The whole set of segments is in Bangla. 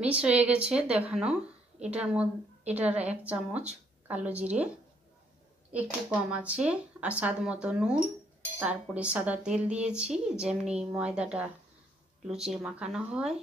মিক্স হয়ে গেছে দেখানো। এটার 1 চামচ কালো জিরে, একটু কম আছে, আর স্বাদ মতো নুন, তারপরে সাদা তেল দিয়েছি, যেমনি ময়দাটা লুচির মাখানো হয়।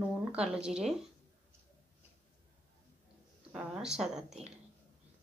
নুন, কালো জিরে আর সাদা তেল,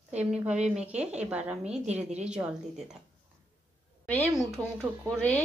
তো এমনিভাবে মেখে এবার আমি ধীরে ধীরে জল দিতে থাকবো। মুঠো মুঠো করে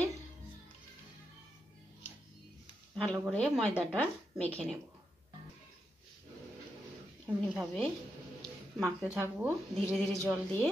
ভালো করে ময়দাটা মেখে নেব। এমনিভাবে মাখতে থাকবো ধীরে ধীরে জল দিয়ে,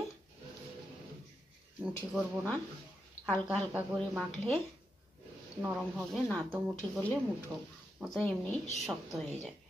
মুঠি করব না, হালকা হালকা করে মাখলে নরম হবে, না তো মুঠি করলে মুঠো মতো এমনি শক্ত হয়ে যাবে।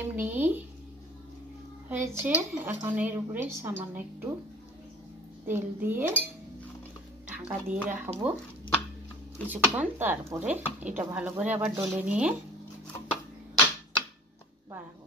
এমনি হয়েছে। এখন এর উপরে সামান্য একটু তেল দিয়ে ঢাকা দিয়ে রাখবো কিছুক্ষণ, তারপরে এটা ভালো করে আবার ডলে নিয়ে বানাবো।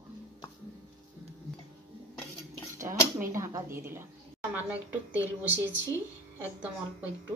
এটা আমি ঢাকা দিয়ে দিলাম। সামান্য একটু তেল বসিয়েছি, একদম অল্প একটু।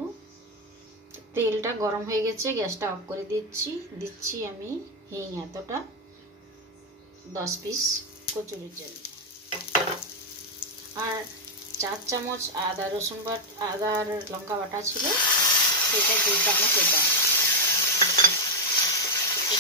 তেলটা গরম হয়ে গেছে, গ্যাসটা অফ করে দিচ্ছি আমি হিং এতটা, 10 পিস কচুরির জন্য, আর 4 চামচ আদা রসুন আদা আর লঙ্কা বাটা ছিল, সেটা 2 চামচ এটা,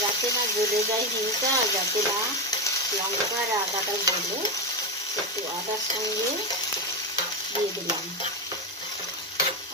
যাতে না গলে যায় হিংটা, যাতে না লঙ্কা আর আদাটা গলে, একটু আদার সঙ্গে দিয়ে দিলাম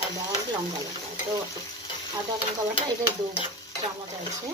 আদা আর লঙ্কা বাটা। তো আদা লঙ্কা বাটা এটা 2 চামচ আছে।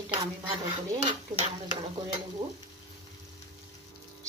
এটা আমি ভালো করে একটু নাড়াচাড়া করে নেব।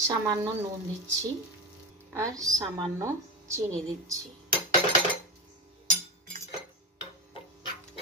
সামান্য নুন দিচ্ছি আর সামান্য চিনি দিচ্ছি।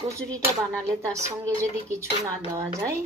কচুরিটা বানালে তার সঙ্গে যদি কিছু না দেওয়া যায়,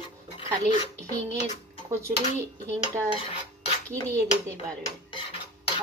খালি হিঙের কচুরি, হিংটা কি দিয়ে দিতে পারবে,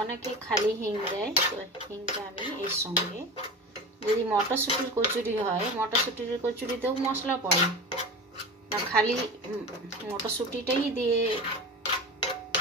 অনেকে খালি হিং দেয়, তো হিংটা আমি এর সঙ্গে, যদি মটরশুঁটির কচুরি হয়, মটরশুঁটির কচুরিতেও মশলা পড়ে না, খালি মটরশুঁটিটাই দিয়ে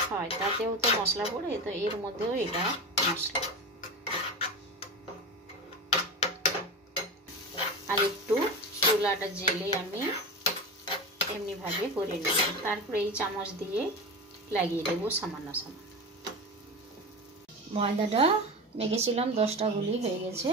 হয়, তাতেও তো মশলা পড়ে, তো এর মধ্যেও এটা মশলা। আর একটু চুলাটা জেলে আমি এমনিভাবে করে নেব, তারপরে এই চামচ দিয়ে লাগিয়ে দেবো সামান্য সামান্য। ময়দাটা মেখেছিলাম 10টা গুলি হয়ে গেছে।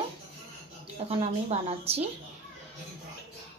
এখন আমি বানাচ্ছি।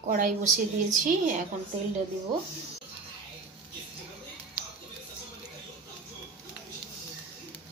কড়াই বসিয়ে দিয়েছি, এখন তেলটা দিব।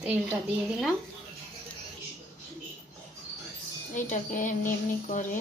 তেলটা দিয়ে দিলাম। এইটাকে এমনি এমনি করে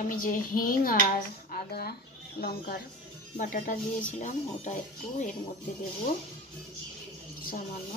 আমি যে হিং আর আদা লঙ্কার বাটাটা দিয়েছিলাম, ওটা একটু এর মধ্যে দেব সামান্য,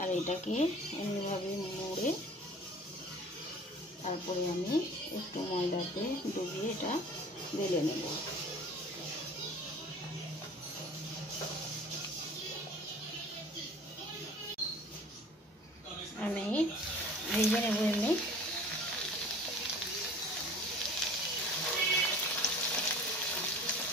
আর এটাকে এমনিভাবে মুড়ে তারপরে আমি একটু ময়দাতে ডুবিয়ে এটা বেলে নেব। আমি ভেজে নেব এমনি।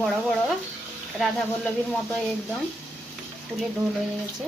বড় বড় রাধা বল্লভীর মতো একদম ফুলে ঢোল হয়ে গেছে।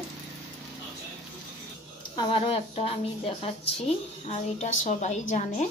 আবারও একটা আমি দেখাচ্ছি, আর এটা সবাই জানে,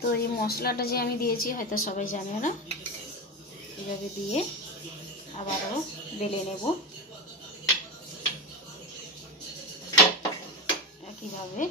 তো এই মশলাটা যে আমি দিয়েছি হয়তো সবাই জানে না। এইভাবে দিয়ে আবারও বেলে নেব একইভাবে।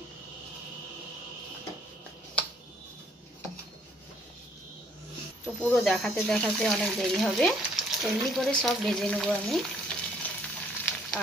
তো পুরো দেখাতে দেখাতে অনেক দেরি হবে, এমনি করে সব ভেজে নেব আমি।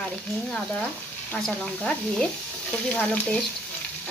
আর হিং আদা কাঁচা লঙ্কা দিয়ে খুবই ভালো টেস্ট,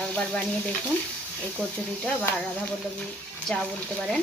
একবার বানিয়ে দেখুন এই কচুরিটা, বা রাধা বল্লভী চা বলতে পারেন,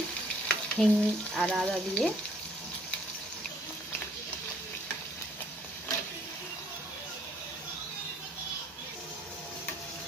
হিং আর আদা দিয়ে।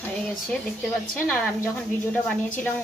হয়ে গেছে দেখতে পাচ্ছেন। আর আমি যখন ভিডিওটা বানিয়েছিলাম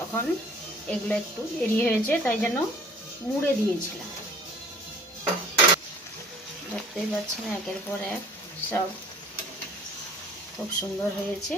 তখন এগুলো একটু দেরি হয়েছে, তাই জন্য মুড়ে দিয়েছিলাম। দেখতেই পাচ্ছেন একের পর এক সব খুব সুন্দর হয়েছে।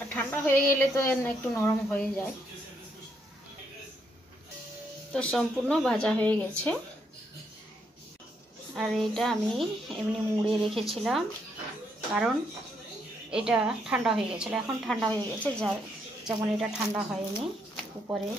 আর ঠান্ডা হয়ে গেলে তো একটু নরম হয়ে যায়। তো সম্পূর্ণ ভাজা হয়ে গেছে। আর এটা আমি এমনি মুড়ে রেখেছিলাম, কারণ এটা ঠান্ডা হয়ে গেছিলো। এখন ঠান্ডা হয়ে গেছে, যেমন এটা ঠান্ডা হয়নি উপরে,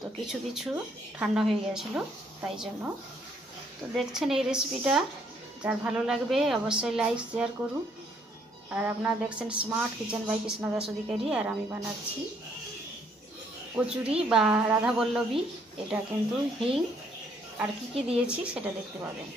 তো কিছু কিছু ঠান্ডা হয়ে গেছিলো, তাই জন্য। তো দেখছেন এই রেসিপিটা, যার ভালো লাগবে অবশ্যই লাইক শেয়ার করুন। আর আপনারা দেখছেন smart kitchen by Krishna Das Adhikari, আর আমি বানাচ্ছি কচুরি বা রাধাবল্লভী। এটা কিন্তু হিং আর কি দিয়েছি সেটা দেখতে পাবেন।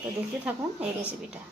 তো দেখতে থাকুন এই রেসিপিটা।